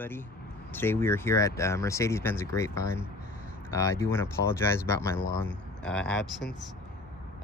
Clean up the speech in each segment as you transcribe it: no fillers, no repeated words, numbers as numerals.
everybody. Today we are here at Mercedes-Benz of Grapevine. I do want to apologize about my long absence.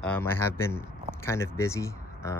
I have been kind of busy,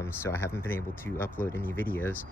so I haven't been able to upload any videos,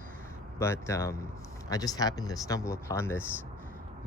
but I just happened to stumble upon this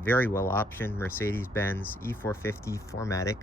very well optioned Mercedes-Benz E450 4MATIC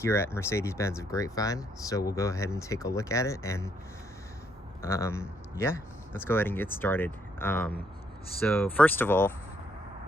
here at Mercedes-Benz of Grapevine. So we'll go ahead and take a look at it, and yeah, let's go ahead and get started. So first of all,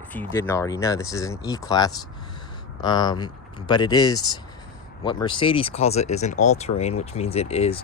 if you didn't already know, this is an E-Class, but it is, what Mercedes calls it is an all-terrain, which means it is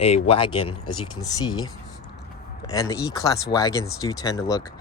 a wagon, as you can see. And the E-Class wagons do tend to look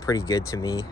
pretty good to me.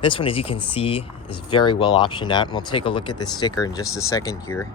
This one, as you can see, is very well optioned out, and we'll take a look at the sticker in just a second here.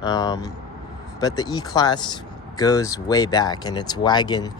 But the E-Class goes way back, and its wagon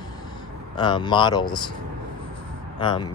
models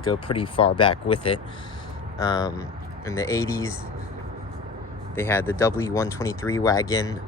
go pretty far back with it. In the 80s, they had the W123 wagon.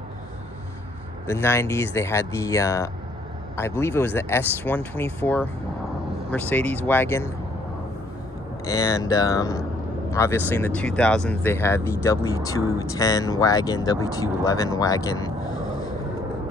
The 90s, they had the, I believe it was the S124 Mercedes wagon. And obviously in the 2000s, they had the W210 wagon, W211 wagon.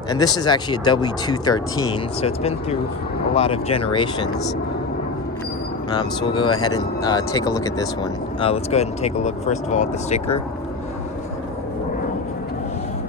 And this is actually a W213, so it's been through a lot of generations. So we'll go ahead and take a look at this one. Let's go ahead and take a look, first of all, at the sticker,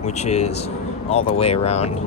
which is all the way around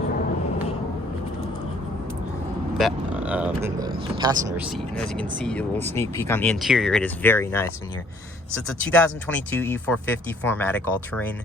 that, in the passenger seat. And as you can see, a little sneak peek on the interior, it is very nice in here. So it's a 2022 E450 4MATIC all-terrain.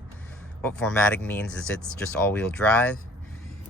What 4MATIC means is it's just all-wheel drive.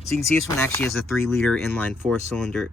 So you can see this one actually has a 3-liter inline 4-cylinder,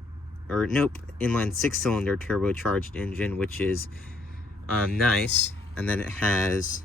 or nope, inline 6-cylinder turbocharged engine, which is nice. And then it has,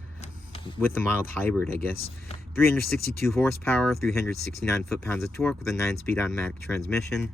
with the mild hybrid, I guess, 362 horsepower, 369 foot-pounds of torque with a 9-speed automatic transmission.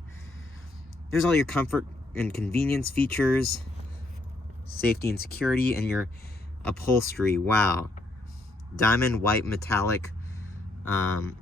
There's all your comfort and convenience features, safety and security, and your upholstery. Wow. Diamond white metallic on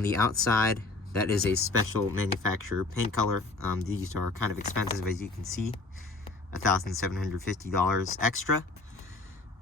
the outside. That is a special manufacturer paint color. These are kind of expensive, as you can see, $1,750 extra.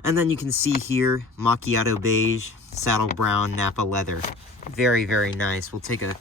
And then you can see here, macchiato beige, saddle brown, Napa leather. Very, very nice. We'll take a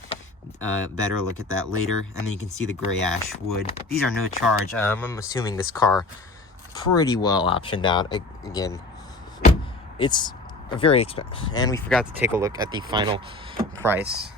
better look at that later. And then you can see the gray ash wood. These are no charge. I'm assuming this car pretty well optioned out. Again, it's a very expensive. And we forgot to take a look at the final price.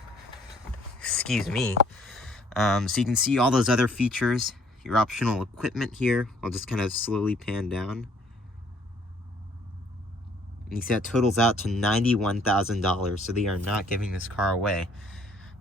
Excuse me. So you can see all those other features, your optional equipment here. I'll just kind of slowly pan down. And you see that totals out to $91,000, so they are not giving this car away.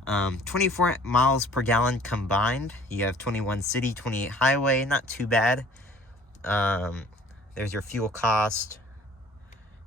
24 miles per gallon combined. You have 21 city, 28 highway, not too bad. There's your fuel cost.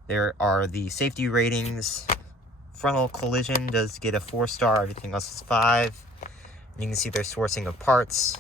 There are the safety ratings. Frontal collision does get a 4-star, everything else is 5. You can see their sourcing of parts.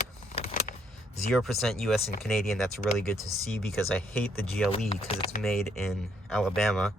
0% US and Canadian. That's really good to see, because I hate the GLE because it's made in Alabama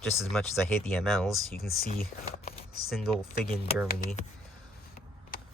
just as much as I hate the MLs. You can see Sindelfingen, Germany.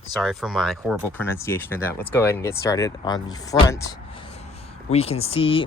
Sorry for my horrible pronunciation of that. Let's go ahead and get started. On the front, we can see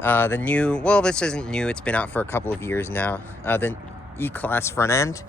the new, well, this isn't new, it's been out for a couple of years now, the E-Class front end,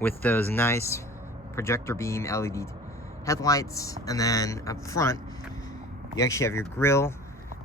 with those nice projector beam LED headlights. And then up front, you actually have your grille.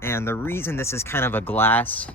And the reason this is kind of a glass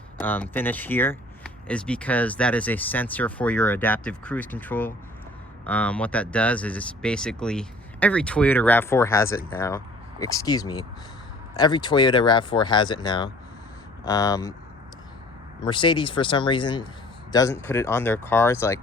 finish here is because that is a sensor for your adaptive cruise control. What that does is it's basically, every Toyota RAV4 has it now. Excuse me. Every Toyota RAV4 has it now. Mercedes, for some reason, doesn't put it on their cars. Like,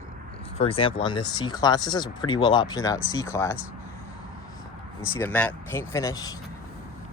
for example, on this C-Class, this is a pretty well optioned out C-Class. You can see the matte paint finish.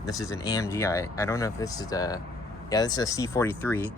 This is an AMG. I don't know if this is a, yeah, this is a C43.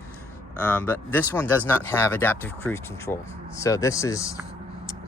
But this one does not have adaptive cruise control. So this is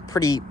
pretty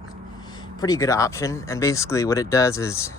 good option. And basically what it does is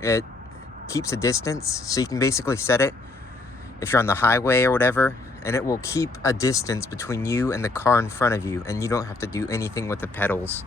it keeps a distance. So you can basically set it if you're on the highway or whatever, and it will keep a distance between you and the car in front of you, and you don't have to do anything with the pedals.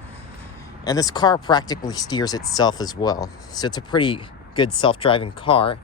And this car practically steers itself as well. So it's a pretty good self-driving car.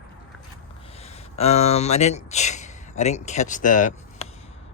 I didn't catch the...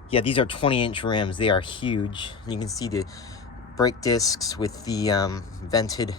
Yeah, these are 20-inch rims. They are huge. You can see the brake discs with the vented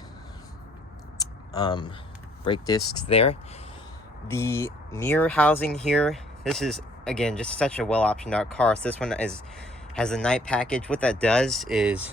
brake discs there. The mirror housing here, this is, again, just such a well-optioned out car. So this one has a night package. What that does is,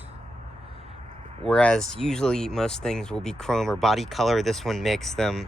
whereas usually most things will be chrome or body color, this one makes them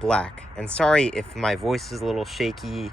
black. And sorry if my voice is a little shaky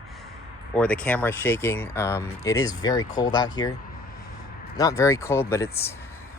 or the camera is shaking. It is very cold out here. Not very cold, but it's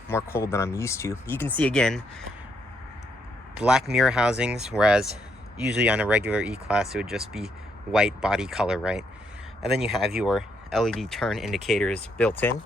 more cold than I'm used to. You can see, again, black mirror housings, whereas usually on a regular E-Class it would just be white body color, right? And then you have your LED turn indicators built in.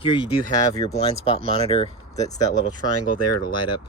Here you do have your blind spot monitor. That's that little triangle there to light up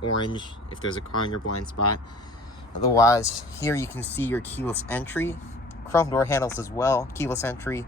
orange if there's a car in your blind spot. Otherwise, here you can see your keyless entry. Chrome door handles as well, keyless entry.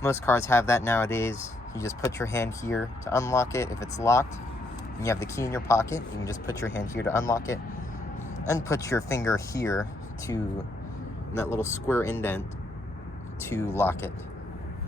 Most cars have that nowadays. You just put your hand here to unlock it if it's locked. And you have the key in your pocket. You can just put your hand here to unlock it. And put your finger here to that little square indent to lock it.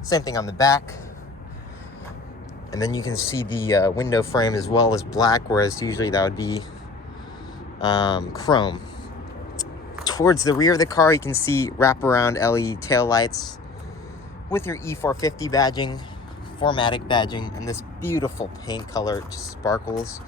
Same thing on the back. And then you can see the window frame as well as black, whereas usually that would be chrome. Towards the rear of the car, you can see wraparound LED taillights with your E450 badging, 4MATIC badging, and this beautiful paint color just sparkles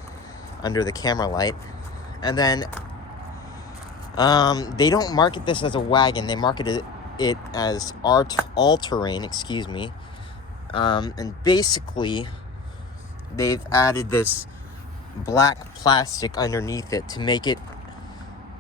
under the camera light. And then they don't market this as a wagon, they marketed it as all-terrain, excuse me. And basically, they've added this black plastic underneath it to make it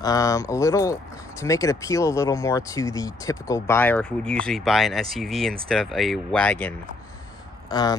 appeal a little more to the typical buyer who would usually buy an SUV instead of a wagon.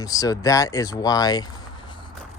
So that is why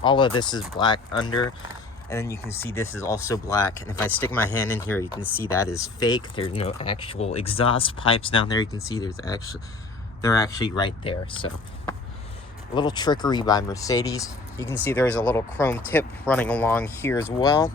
all of this is black under, and then you can see this is also black. And if I stick my hand in here, you can see that is fake. There's no actual exhaust pipes down there. You can see they're actually right there. So a little trickery by Mercedes. You can see there's a little chrome tip running along here as well.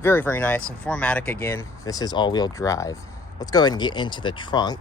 Very, very nice. And 4MATIC again, this is all-wheel drive. Let's go ahead and get into the trunk.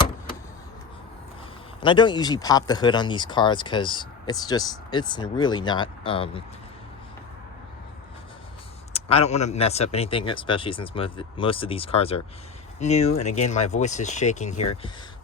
And I don't usually pop the hood on these cars because it's really not, I don't want to mess up anything, especially since most of these cars are new. And again, my voice is shaking here.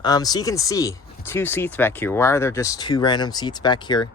So you can see 2 seats back here. Why are there just 2 random seats back here?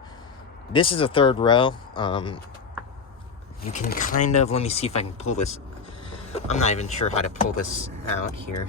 This is a 3rd row. You can kind of, let me see if I can pull this. I'm not even sure how to pull this out here.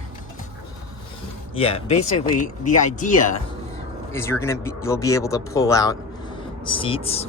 Yeah, basically the idea is you'll be able to pull out seats.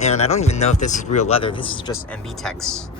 And I don't even know if this is real leather. This is just MB-Tex.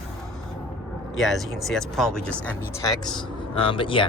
Yeah, as you can see, that's probably just MB-Tex. But yeah,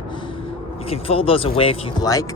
you can fold those away if you'd like,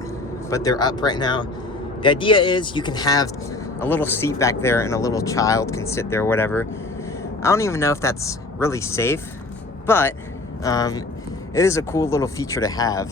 but they're up right now. The idea is you can have a little seat back there and a little child can sit there or whatever. I don't even know if that's really safe, but it is a cool little feature to have.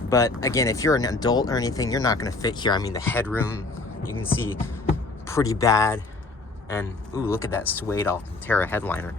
But again, if you're an adult or anything, you're not going to fit here. I mean, the headroom, you can see, pretty bad. And ooh, look at that suede Alcantara headliner.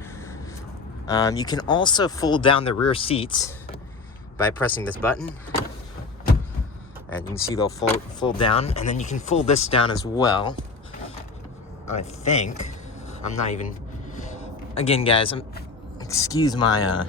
You can also fold down the rear seats by pressing this button. And you can see they'll fold down. And then you can fold this down as well, I think. I'm not even... Again, guys, excuse my...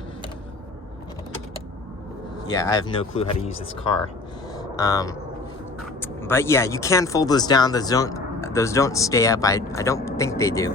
Yeah, I have no clue how to use this car. But yeah, you can fold those down. Those don't stay up. I don't think they do.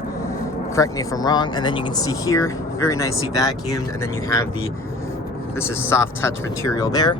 Correct me if I'm wrong. And then you can see here, very nicely vacuumed. And then you have this is soft touch material there.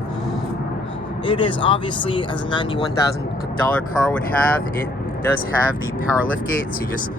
It is obviously, as a $91,000 car would have, it does have the power liftgate. So you just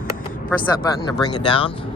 press that button to bring it down.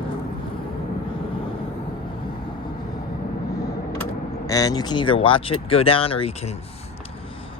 And you can either watch it go down or you can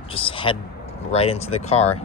just head right into the car.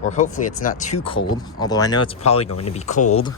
Or hopefully it's not too cold, although I know it's probably going to be cold.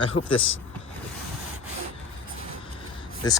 I hope this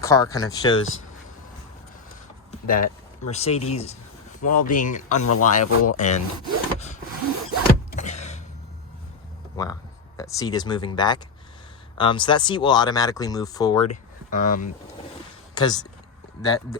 car kind of shows that Mercedes, while being unreliable and... Wow, That seat is moving back. So that seat will automatically move forward, because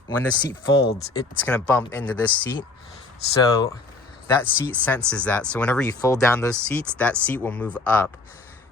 when the seat folds, it's going to bump into this seat. So that seat senses that. So whenever you fold down those seats, that seat will move up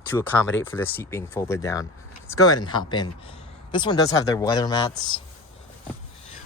to accommodate for the seat being folded down. Let's go ahead and hop in. This one does have their weather mats,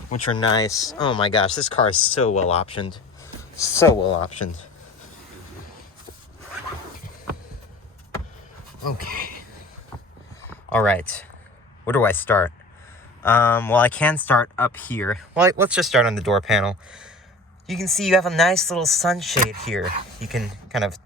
which are nice. Oh my gosh, this car is so well optioned. So well optioned. Okay. All right. Where do I start? Well, I can start up here. Well, let's just start on the door panel. You can see you have a nice little sunshade here. You can kind of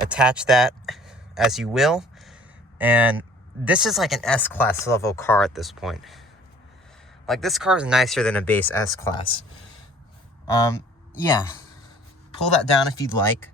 attach that as you will. And this is like an S-Class level car at this point. Like, this car is nicer than a base S-Class. Yeah. Pull that down if you'd like.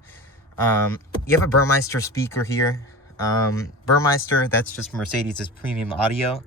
You have a Burmeister speaker here. Burmeister, that's just Mercedes' premium audio.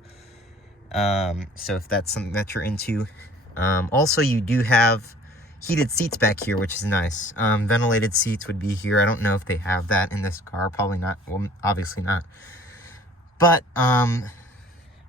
So if that's something that you're into. Also, you do have heated seats back here, which is nice. Ventilated seats would be here. I don't know if they have that in this car. Probably not. Well, obviously not. But, I'm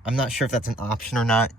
not sure if that's an option or not.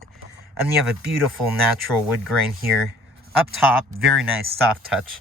And you have a beautiful natural wood grain here. Up top, very nice soft touch.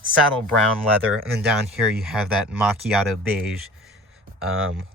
Saddle brown leather. And then down here you have that macchiato beige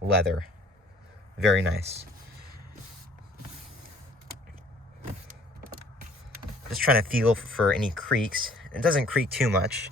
leather. Very nice. Just trying to feel for any creaks. It doesn't creak too much,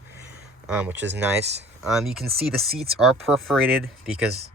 which is nice. You can see the seats are perforated because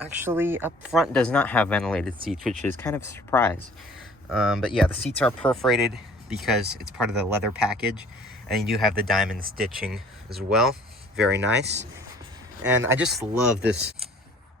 actually up front does not have ventilated seats, which is kind of a surprise. But yeah, the seats are perforated because it's part of the leather package, and you do have the diamond stitching as well. Very nice. And I just love this.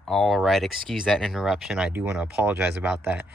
All right, excuse that interruption. I do want to apologize about that.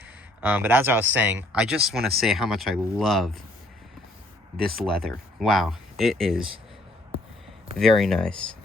But as I was saying, I just want to say how much I love this leather. Wow, it is very nice.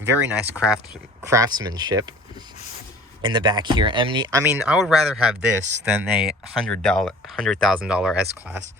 Very nice craftsmanship in the back here. I mean, I would rather have this than a $100,000 S-Class.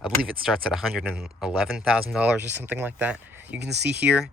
I believe it starts at $111,000 or something like that. You can see here,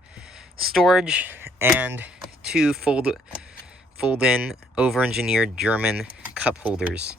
storage and two fold-in, over-engineered German cup holders.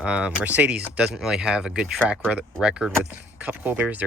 Mercedes doesn't really have a good track record with cup holders.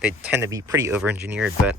They tend to be pretty over-engineered, but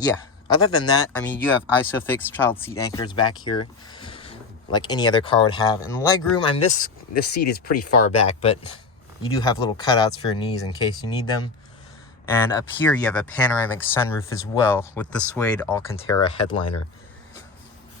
yeah. Other than that, I mean, you have ISOFIX child seat anchors back here, like any other car would have. And legroom, I mean, this seat is pretty far back, but you do have little cutouts for your knees in case you need them. And up here, you have a panoramic sunroof as well with the suede Alcantara headliner.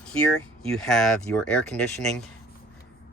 Here, you have your air conditioning.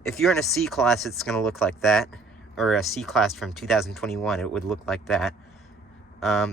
If you're in a C-Class, it's going to look like that. Or a C-Class from 2021, it would look like that.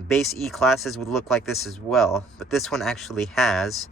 Base E-Classes would look like this as well. But this one actually has,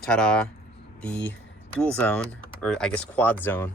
ta-da, the dual zone, or I guess quad zone,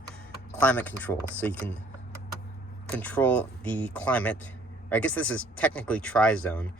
climate control. So you can control the climate. I guess this is technically tri-zone,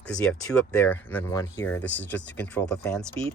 because you have two up there and then one here. This is just to control the fan speed.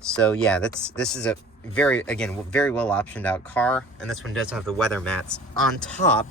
So yeah, this is a very well optioned out car. And this one does have the weather mats on top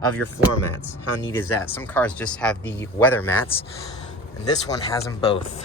of your floor mats. How neat is that? Some cars just have the weather mats, and this one has them both.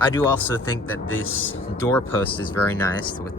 I do also think that this door post is very nice with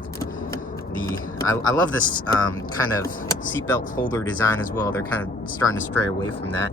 I love this kind of seatbelt holder design as well. They're kind of starting to stray away from that.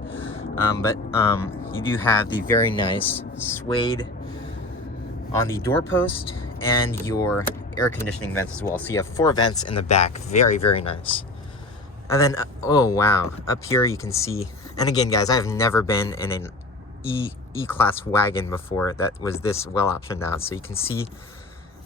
But you do have the very nice suede on the door post and your air conditioning vents as well. So you have 4 vents in the back. Very, very nice. And then, oh wow, up here you can see, and again guys, I've never been in an E-Class wagon before that was this well optioned out. So you can see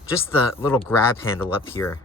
just the little grab handle up here.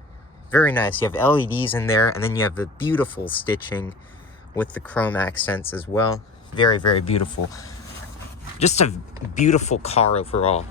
Very nice. You have LEDs in there, and then you have the beautiful stitching with the chrome accents as well. Very, very beautiful. Just a beautiful car overall.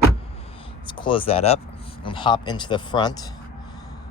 Let's close that up and hop into the front.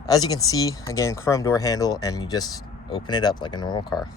As you can see, again, chrome door handle, and you just open it up like a normal car.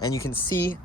And you can see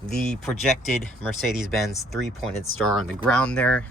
the projected Mercedes-Benz 3-pointed star on the ground there.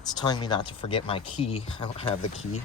It's telling me not to forget my key. I don't have the key.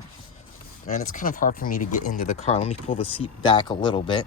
And it's kind of hard for me to get into the car. Let me pull the seat back a little bit.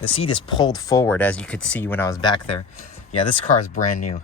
The seat is pulled forward, as you could see when I was back there. Yeah, this car is brand new.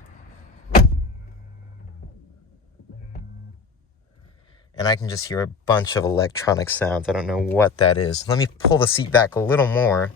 And I can just hear a bunch of electronic sounds. I don't know what that is. Let me pull the seat back a little more.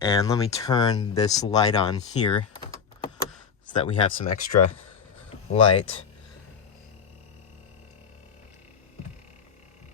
And let me turn this light on here so that we have some extra light.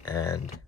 And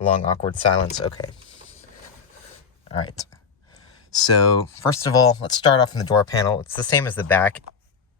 long, awkward silence. Okay. All right. So, first of all, let's start off in the door panel. It's the same as the back,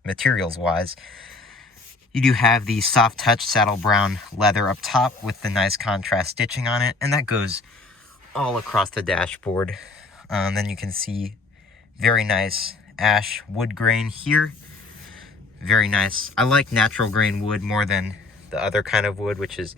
materials-wise. You do have the soft touch saddle brown leather up top with the nice contrast stitching on it, and that goes all across the dashboard. Then you can see very nice ash wood grain here. Very nice. I like natural grain wood more than the other kind of wood, which is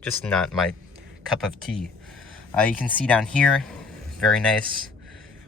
just not my cup of tea. You can see down here, very nice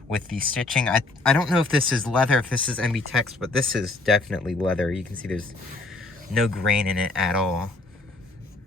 with the stitching. I don't know if this is leather, if this is MB Tex, but this is definitely leather. You can see there's no grain in it at all.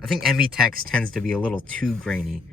I think MB Tex tends to be a little too grainy.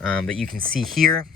But you can see here,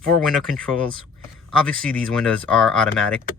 4 window controls. Obviously, these windows are automatic,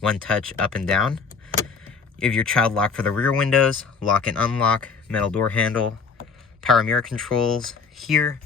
one touch up and down. You have your child lock for the rear windows, lock and unlock, metal door handle, power mirror controls here.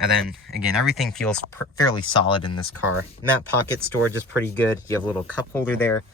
And then, again, everything feels fairly solid in this car. Map pocket storage is pretty good. You have a little cup holder there.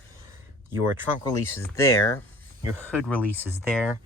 Your trunk release is there. Your hood release is there.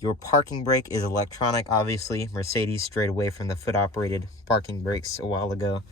Your parking brake is electronic, obviously. Mercedes strayed away from the foot-operated parking brakes a while ago.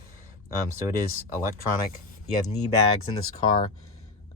So it is electronic. You have knee bags in this car.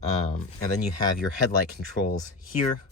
And then you have your headlight controls here.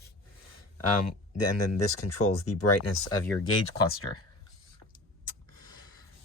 And then this controls the brightness of your gauge cluster.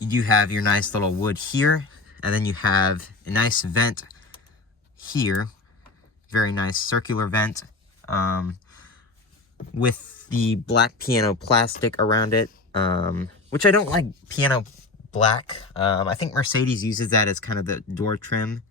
You do have your nice little wood here, and then you have a nice vent here. Very nice circular vent with the black piano plastic around it, which I don't like piano black. I think Mercedes uses that as kind of the door trim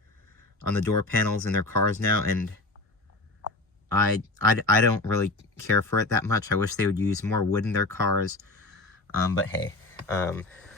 on the door panels in their cars now, and I don't really care for it that much. I wish they would use more wood in their cars, but hey.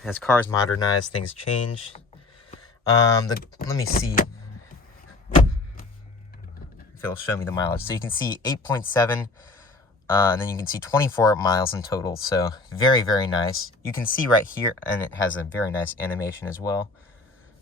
As cars modernize, things change. Let me see if it'll show me the mileage. So you can see 8.7, and then you can see 24 miles in total. So very, very nice. You can see right here, and it has a very nice animation as well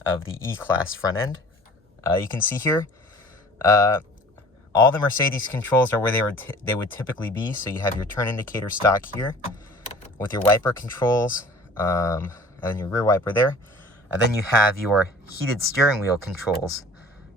of the E-Class front end. You can see here, all the Mercedes controls are where they would typically be. So you have your turn indicator stock here with your wiper controls. And then your rear wiper there. And then you have your heated steering wheel controls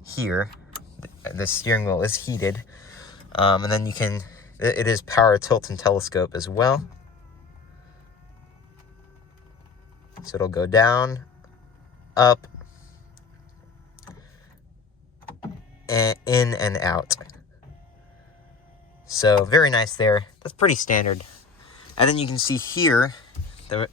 here. The steering wheel is heated. And then it is power tilt and telescope as well. So it'll go down, up, and in and out. So very nice there. That's pretty standard. And then you can see here,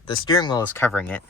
the steering wheel is covering it,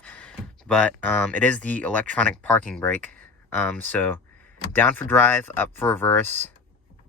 but it is the electronic parking brake. So down for drive, up for reverse,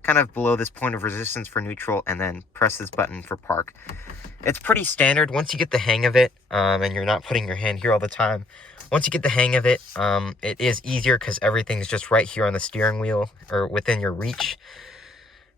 kind of below this point of resistance for neutral, and then press this button for park. It's pretty standard once you get the hang of it, and you're not putting your hand here all the time. Once you get the hang of it, it is easier because everything's just right here on the steering wheel or within your reach.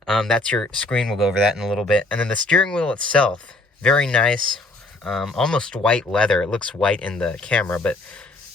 That's your screen. We'll go over that in a little bit. And then the steering wheel itself, very nice. Almost white leather. It looks white in the camera, but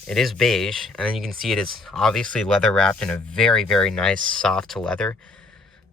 it is beige. And then you can see it is obviously leather wrapped in a very, very nice soft leather.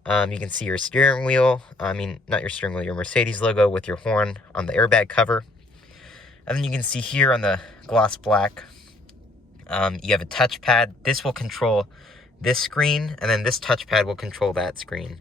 You can see your steering wheel. Not your steering wheel, your Mercedes logo with your horn on the airbag cover. And then you can see here on the gloss black, you have a touchpad. This will control this screen, and then this touchpad will control that screen.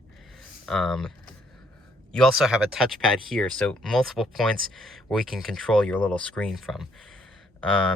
You also have a touchpad here, so multiple points where you can control your little screen from.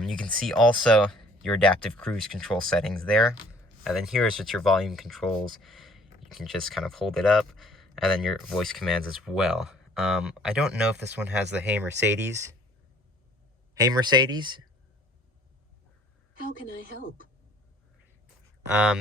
You can see also your adaptive cruise control settings there. And then here is just your volume controls. You can just kind of hold it up, and then your voice commands as well. I don't know if this one has the Hey Mercedes. Hey Mercedes? How can I help?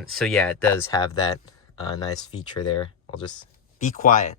So yeah, it does have that nice feature there. I'll just Be quiet.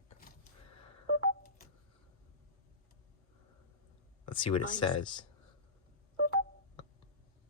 Let's see what it says.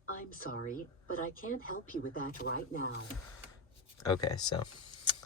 I'm sorry, but I can't help you with that right now. Okay, so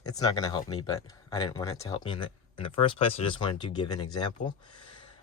it's not gonna help me, but I didn't want it to help me in the first place. I just wanted to give an example.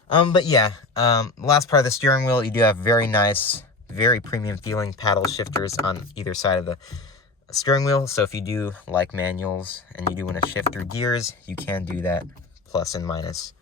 But yeah, last part of the steering wheel, you do have very nice, very premium feeling paddle shifters on either side of the steering wheel. So if you do like manuals and you do want to shift through gears, you can do that, plus and minus.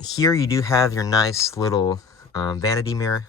Here you do have your nice little vanity mirror.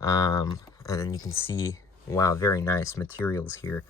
And then you can see, wow, very nice materials here.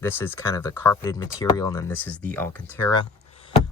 This is kind of the carpeted material, and then this is the Alcantara.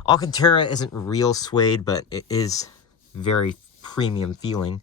Alcantara isn't real suede, but it is very premium feeling.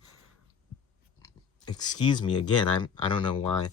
Excuse me again, I don't know why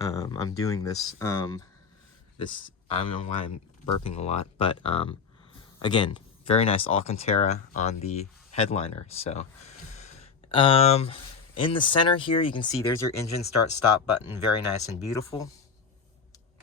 I'm doing this. I don't know why I'm burping a lot, but again, very nice Alcantara on the headliner. So in the center here, you can see there's your engine start stop button, very nice and beautiful.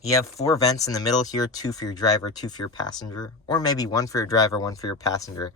You have 4 vents in the middle here, 2 for your driver, 2 for your passenger, or maybe 1 for your driver, 1 for your passenger,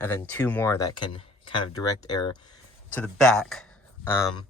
and then 2 more that can kind of direct air to the back. And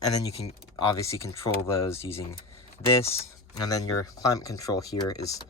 then you can obviously control those using this. And then your climate control here is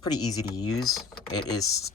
pretty easy to use. It is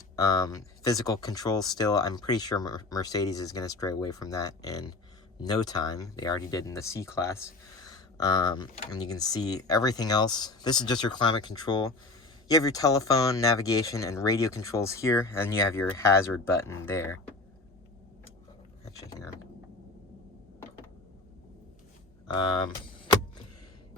physical control still. I'm pretty sure Mercedes is going to stray away from that in no time. They already did in the C-Class. And you can see everything else. This is just your climate control. You have your telephone, navigation, and radio controls here, and you have your hazard button there. Actually, hang on.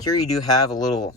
Here you do have a little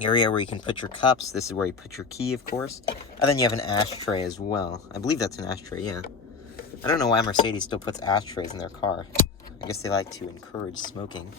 area where you can put your cups. This is where you put your key, of course. And then you have an ashtray as well. I believe that's an ashtray, yeah. I don't know why Mercedes still puts ashtrays in their car. I guess they like to encourage smoking.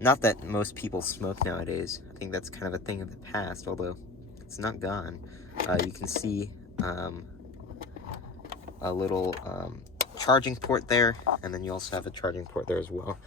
Not that most people smoke nowadays. I think that's kind of a thing of the past, although it's not gone. You can see a little charging port there, and then you also have a charging port there as well.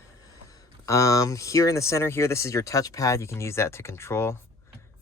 Here in the center here, this is your touchpad. You can use that to control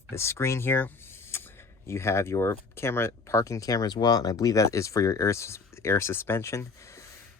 the screen here. You have your camera, parking camera as well, and I believe that is for your air suspension.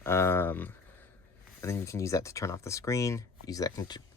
And then you can use that to turn off the screen, use that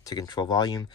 to control volume.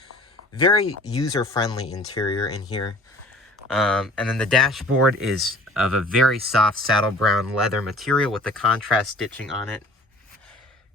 Very user-friendly interior in here. And then the dashboard is of a very soft saddle brown leather material with the contrast stitching on it.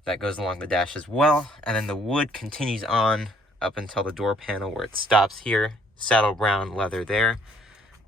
That goes along the dash as well. And then the wood continues on up until the door panel where it stops here. Saddle brown leather there.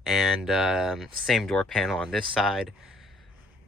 And same door panel on this side.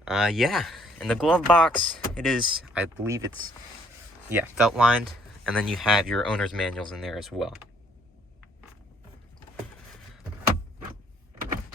Yeah. In the glove box, it is, I believe it's, yeah, felt lined. And then you have your owner's manuals in there as well.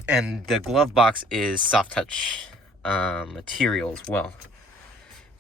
And the glove box is soft touch material as well.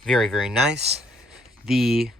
Very, very nice. The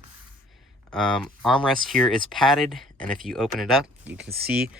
armrest here is padded, and if you open it up, you can see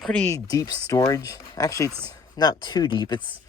pretty deep storage. Actually, it's not too deep. It's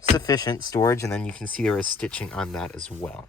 sufficient storage, and then you can see there is stitching on that as well.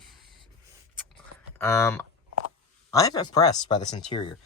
I'm impressed by this interior.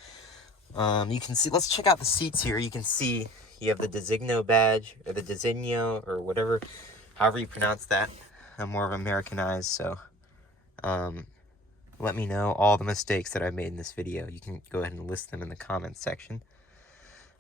You can see, let's check out the seats here. You can see you have the Designo badge, or the Designo, or whatever, however you pronounce that. I'm more of Americanized, so let me know all the mistakes that I made in this video. You can go ahead and list them in the comments section.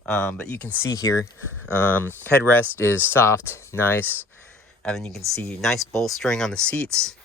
But you can see here, headrest is soft, nice, and then you can see nice bolstering on the seats.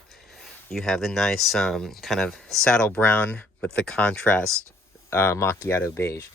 You have the nice kind of saddle brown with the contrast macchiato beige.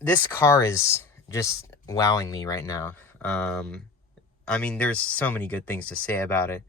This car is just wowing me right now. I mean, there's so many good things to say about it.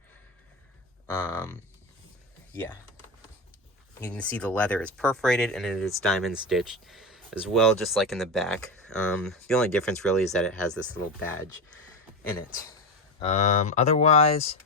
Yeah. You can see the leather is perforated and it is diamond stitched as well, just like in the back. The only difference really is that it has this little badge in it. Otherwise,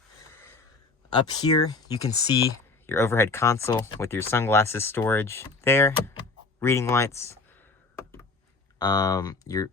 up here, you can see your overhead console with your sunglasses storage there, reading lights, your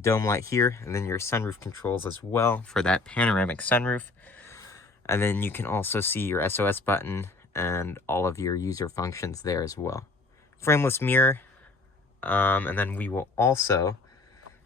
dome light here, and then your sunroof controls as well for that panoramic sunroof. And then you can also see your SOS button and all of your user functions there as well. Frameless mirror, and then we will also,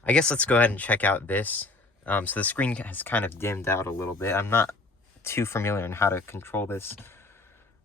I guess let's go ahead and check out this. So the screen has kind of dimmed out a little bit. I'm not too familiar on how to control this.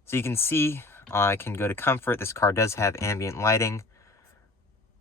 So you can see I can go to comfort. This car does have ambient lighting,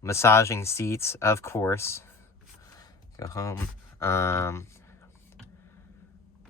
massaging seats, of course. Go home.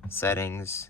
Settings.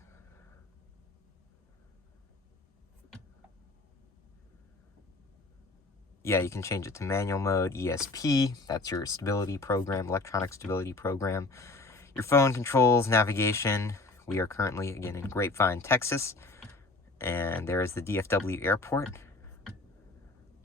Yeah, you can change it to manual mode, ESP. That's your stability program, electronic stability program. Your phone controls, navigation. We are currently, again, in Grapevine, Texas. And there is the DFW airport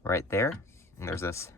right there. And there's this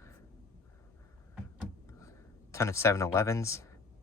ton of 7-Elevens.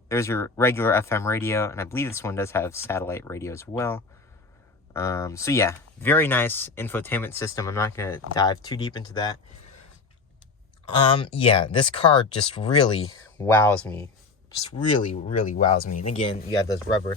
There's your regular FM radio, and I believe this one does have satellite radio as well. So yeah, very nice infotainment system. I'm not going to dive too deep into that. Yeah, this car just really wows me. Just really, really wows me. And again, you have those rubber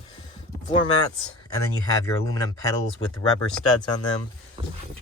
floor mats, and then you have your aluminum pedals with rubber studs on them.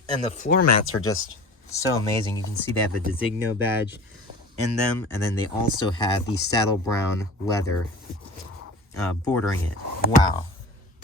And the floor mats are just so amazing. You can see they have the Designo badge in them, and then they also have the saddle brown leather bordering it. Wow.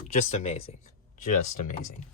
Just amazing. Just amazing.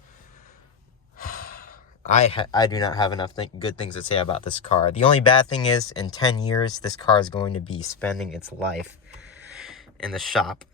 I do not have enough good things to say about this car. The only bad thing is, in 10 years, this car is going to be spending its life in the shop.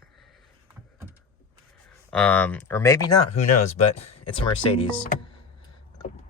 Or maybe not, who knows, but it's a Mercedes.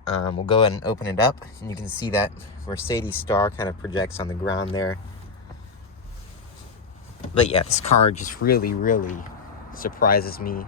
We'll go ahead and open it up, and you can see that Mercedes star kind of projects on the ground there. But yeah, this car just really, really surprises me.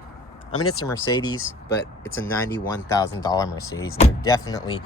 I mean, it's a Mercedes, but it's a $91,000 Mercedes, and there definitely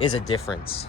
is a difference.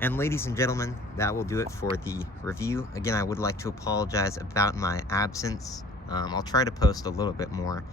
And ladies and gentlemen, that will do it for the review. Again, I would like to apologize about my absence. I'll try to post a little bit more.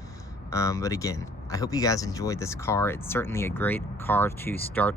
But again, I hope you guys enjoyed this car. It's certainly a great car to start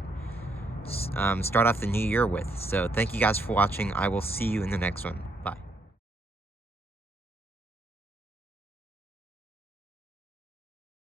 off the new year with. So thank you guys for watching. I will see you in the next one. Bye.